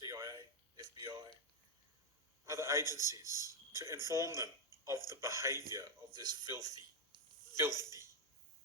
CIA, FBI, other agencies to inform them of the behaviour of this filthy,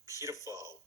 paedophile.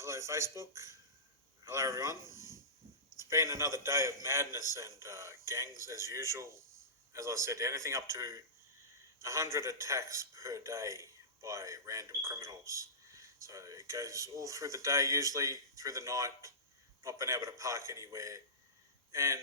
Hello Facebook, hello everyone. It's been another day of madness and gangs as usual. As I said, anything up to 100 attacks per day by random criminals. So it goes all through the day, usually through the night, not being able to park anywhere. And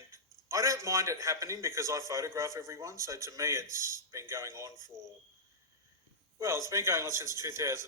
I don't mind it happening because I photograph everyone. So to me, it's been going on it's been going on since 2013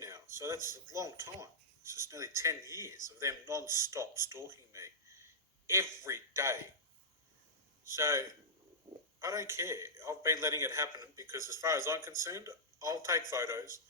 now. So that's a long time. It's just nearly 10 years of them non-stop stalking me every day. So I don't care. I've been letting it happen because as far as I'm concerned, I'll take photos.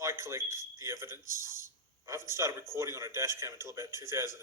I collect the evidence. I haven't started recording on a dash cam until about 2017,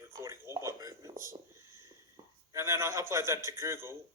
recording all my movements. And then I upload that to Google,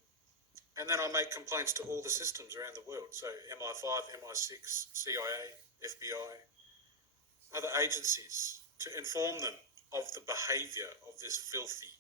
and then I make complaints to all the systems around the world. So MI5, MI6, CIA, FBI, other agencies to inform them of the behaviour of this filthy,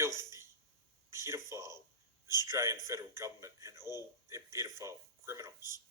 paedophile Australian federal government and all their paedophile criminals.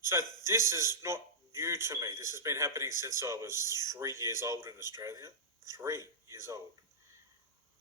So this is not new to me. This has been happening since I was 3 years old in Australia. 3 years old.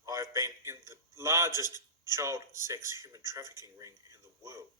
I've been in the largest child sex human trafficking ring in the world.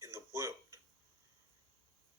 In the world.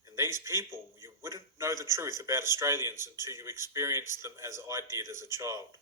And these people, you wouldn't know the truth about Australians until you experienced them as I did as a child.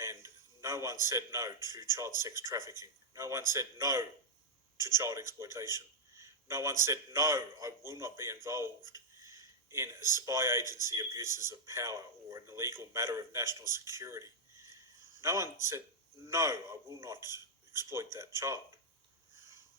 And no one said no to child sex trafficking. No one said no to child exploitation. No one said no, I will not be involved in spy agency abuses of power or an illegal matter of national security. No one said no, I will not exploit that child.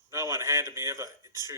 No one handed me ever to,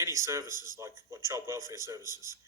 any services like child welfare services.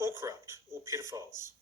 All corrupt, all pedophiles.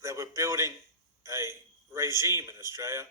They were building a regime in Australia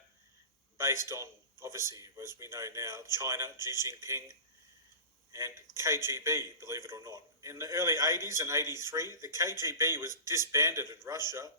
based on, obviously, as we know now, China, Xi Jinping, and KGB, believe it or not. In the early 80s and 83, the KGB was disbanded in Russia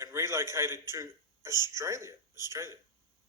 and relocated to Australia,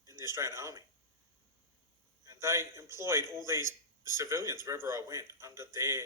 in the Australian Army. And they employed all these civilians wherever I went under their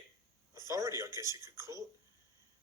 authority, I guess you could call it,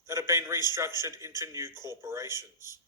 that have been restructured into new corporations.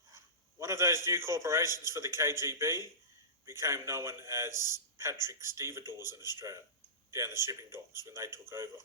One of those new corporations for the KGB became known as Patrick Stevedores in Australia, down the shipping docks when they took over.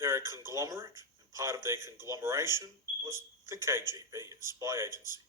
They're a conglomerate, and part of their conglomeration was the KGB, a spy agency.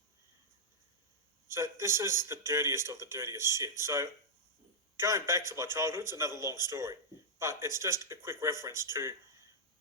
So this is the dirtiest of the dirtiest shit. So going back to my childhood, it's another long story, but it's just a quick reference to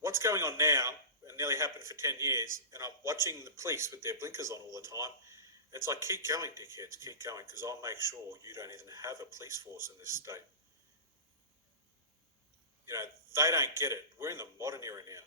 what's going on now, and nearly happened for 10 years, and I'm watching the police with their blinkers on all the time. It's like, keep going, dickheads, keep going, because I'll make sure you don't even have a police force in this state. They don't get it. We're in the modern era now.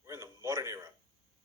We're in the modern era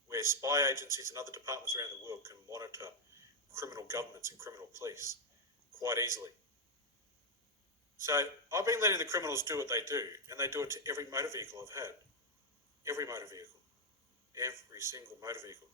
where spy agencies and other departments around the world can monitor criminal governments and criminal police quite easily. So I've been letting the criminals do what they do, and they do it to every motor vehicle I've had. Every motor vehicle. Every single motor vehicle.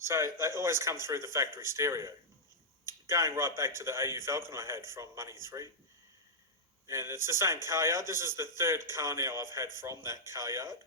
So they always come through the factory stereo. Going right back to the AU Falcon I had from Money 3. And it's the same car yard. This is the third car now I've had from that car yard.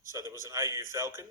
So there was an AU Falcon,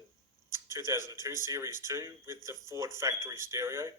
2002, Series 2, with the Ford factory stereo.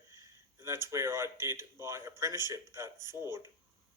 And that's where I did my apprenticeship at Ford,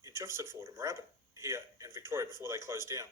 in Jefferson Ford in Moorabbin, here in Victoria, before they closed down.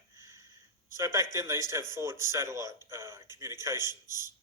So back then they used to have Ford satellite communications.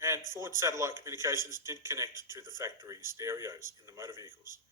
And Ford satellite communications did connect to the factory stereos in the motor vehicles.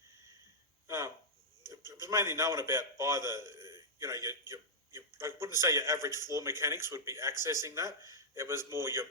It was mainly known about by the, I wouldn't say your average floor mechanics would be accessing that. It was more your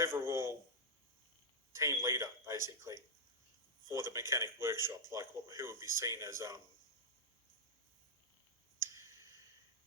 overall team leader, basically, for the mechanic workshop, like who would be seen as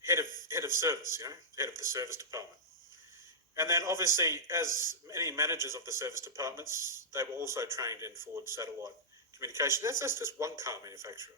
head of service, head of the service department. And then obviously, as many managers of the service departments, they were also trained in Ford satellite communication. That's just one car manufacturer.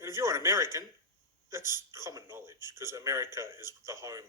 And if you're an American, that's common knowledge, because America is the home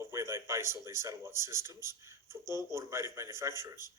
of where they base all these satellite systems for all automotive manufacturers.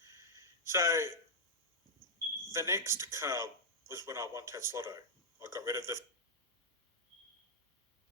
So the next car was when I won Tats Lotto. I got rid of the